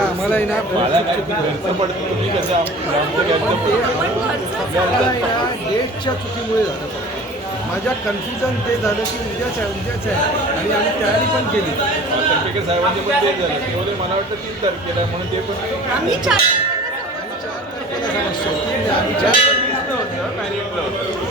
आम्हालाही ना डेटच्या चुकीमुळे झालं. माझ्या कन्फ्युजन ते झालं की उद्याच आहे आणि आम्ही तयारी पण केली. साहेबांचे पण ते झालं तेवढे मला वाटतं 3 तारखेला म्हणून ते पण आम्ही 4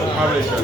महाबळेश्वर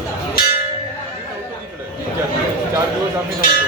4 दिवस आम्ही नव्हतो.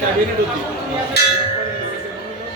कॅबिनेट होती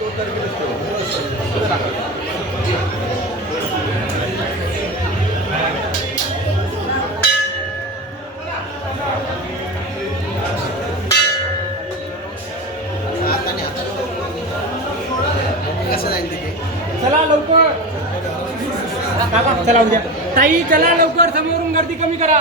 2 तारखेला. चला लवकर चला उद्या ताई चला लवकर समोरून गर्दी कमी करा.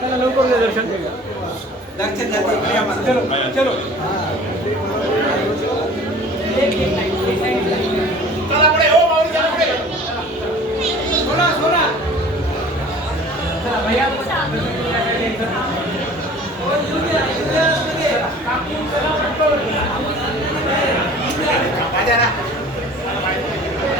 चला लवकर उद्या दर्शन करूया. चलो